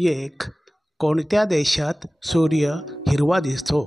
एक. कोणत्या देशात सूर्य हिरवा दिसतो?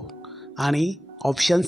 आणि options: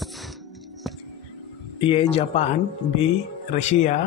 A. Japan, B. Russia,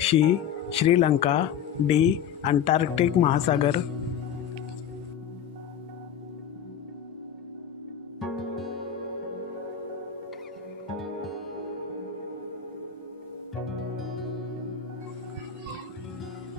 C. Sri Lanka, D. Antarctic महासागर.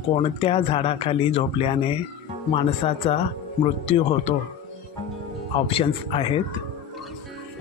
कोणत्या झाडाखाली झोपल्याने माणसाचा मृत्यू होतो? ऑप्शन्स आहेत: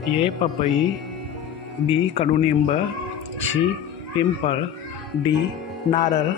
ए. पपई, बी. कडुनिंब, सी. पिंपळ, डी. नारळ.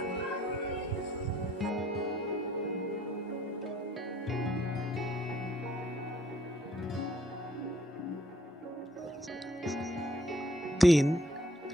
तीन.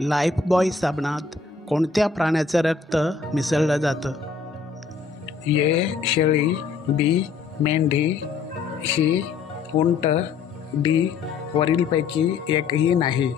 लाईफबॉय साबणात कोणत्या प्राण्याचं रक्त मिसळलं जातं? ए. शेळी, बी. मेंढी, सी. उंट, डी. वरीलपैकी एकही नाही.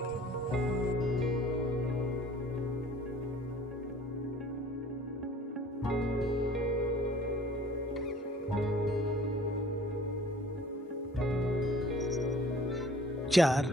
चार.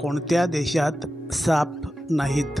कोणत्या देशात साप नाहीत?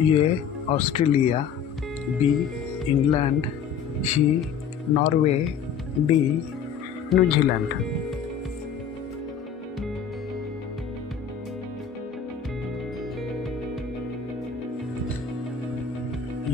A. Australia, B. England, C. Norway, D. New Zealand.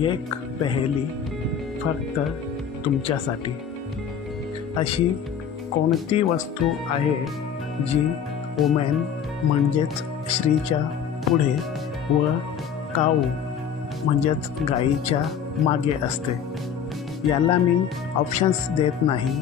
एक पहेली फक्त तुमच्यासाठी. अशी कोणती वस्तू आहे जी वुमेन म्हणजेच स्त्रीच्या पुढे व काऊ म्हणजेच गाईच्या मागे असते? याला मी ऑप्शन्स देत नाही.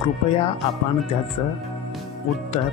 कृपया आपण त्याचं उत्तर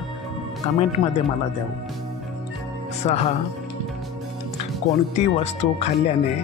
कमेंटमध्ये मला द्यावं. 6. कोणती वस्तू खाल्ल्याने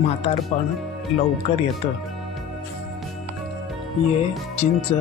म्हातारपण लवकर येतं? ए. चिंच,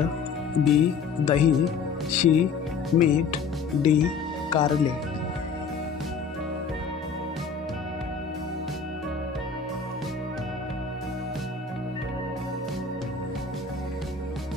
बी. दही, सी. मीठ, डी. कारले.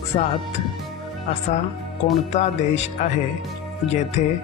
7. असा कोणता देश आहे जेथे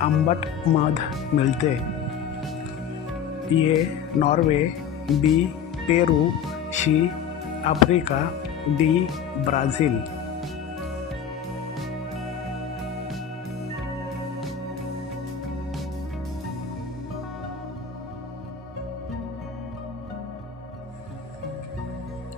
आंबट मध मिळते? ए. नॉर्वे, बी. पेरू, सी. Africa, D. ब्राझील.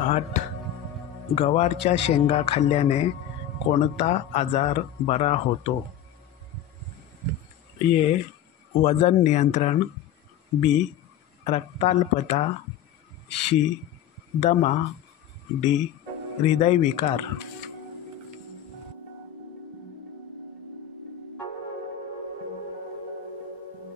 आठ. गवारच्या शेंगा खाल्ल्याने कोणता आजार बरा होतो? ए. वजन नियंत्रण, बी. रक्ताल्पता, सी. दमा, डी. हृदयविकार.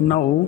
नऊ.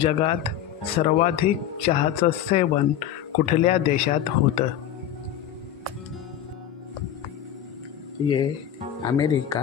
जगात सर्वाधिक चहाचं सेवन कुठल्या देशात होतं? A. America,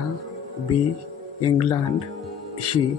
B. England, C.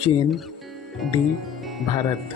चीन, डी. भारत.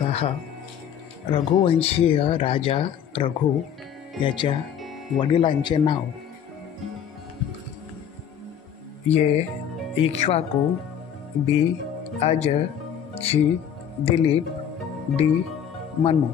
दहा. रघुवंशीय राजा रघु याच्या वडिलांचे नाव? ए. इक्ष्वाकू, बी. अज, सी. दिलीप, डी. मनु.